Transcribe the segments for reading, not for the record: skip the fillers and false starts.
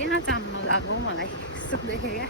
त्यहाँ जानु नजाएको मलाई यस्तो देखेँ क्या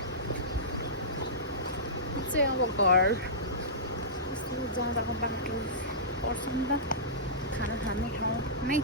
चाहिँ अब घर यस्तो जाँदाको बाटो पर्छ नि त खाना खाने ठाउँ नै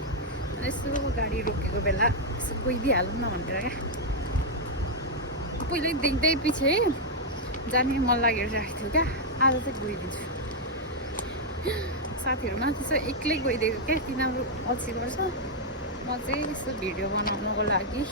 यसो गाडी रोकेको बेला यसो गइदिइहालौँ न भनेर क्या पहिले देख्दै पछि जाने मन लागिरहेको थियो क्या आज चाहिँ गइदिन्छु साथीहरूमा त्यसो एक्लै गइदिएको क्या तिनीहरू अल्छी गर्छ म चाहिँ यसो भिडियो बनाउनको लागि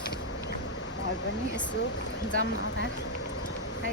भए पनि यसो जाऊँ न त है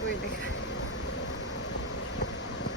गइदिएको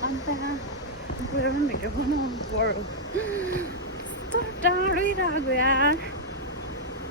अन्त गएर पनि भिडियो बनाउनु पर्यो यस्तो टाढै लाग्यो यार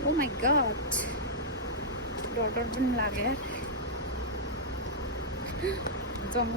ओ माई गड डर पनि लाग्यो यार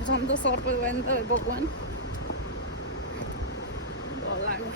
जम्दो सर्प गयो नि त भगवान् डर लाग्यो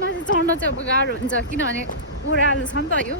माथि चढ्न चाहिँ अब गाह्रो हुन्छ किनभने ओह्रालो छ नि त यो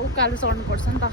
उकालो चढ्नुपर्छ नि त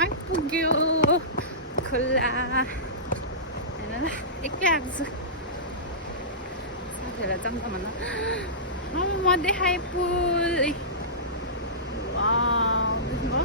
आइपुग्यो खोला होइन एक्लै आएको छु साथीहरूलाई जाऊँ त भन्न म देखाएँ पुल देख्नुभयो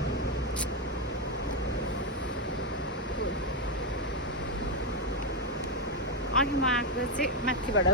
अघि म आएको चाहिँ माथिबाट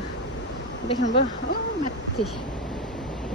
देख्नुभयो माथि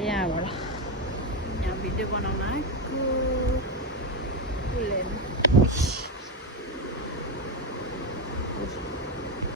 यहाँबाट यहाँ भिडियो बनाउन आएको पुल हेर्नु